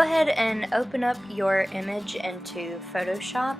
go ahead and open up your image into Photoshop,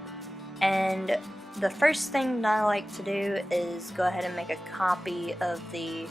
and the first thing that I like to do is go ahead and make a copy of the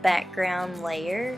background layer.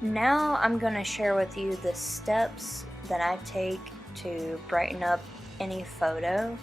Now I'm going to share with you the steps that I take to brighten up any photo.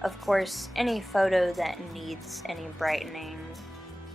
Of course, any photo that needs any brightening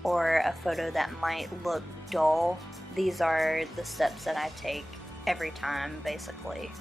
or a photo that might look dull, these are the steps that I take every time, basically.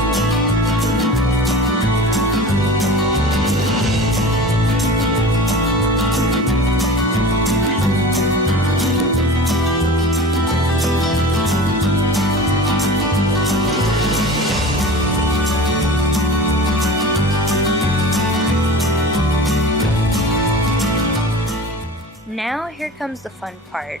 Now here comes the fun part.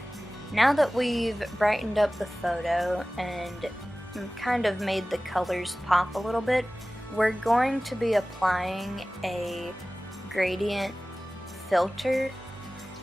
Now that we've brightened up the photo and kind of made the colors pop a little bit, we're going to be applying a gradient filter.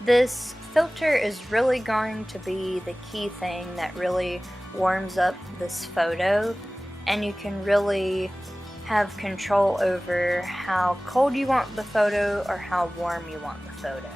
This filter is really going to be the key thing that really warms up this photo, and you can really have control over how cold you want the photo or how warm you want the photo.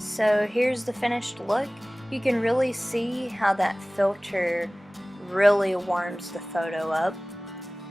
So here's the finished look. You can really see how that filter really warms the photo up.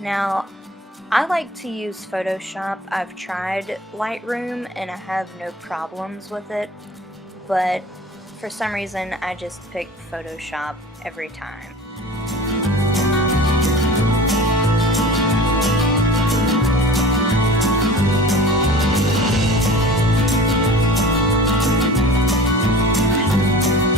Now, I like to use Photoshop. I've tried Lightroom and I have no problems with it, but for some reason I just pick Photoshop every time.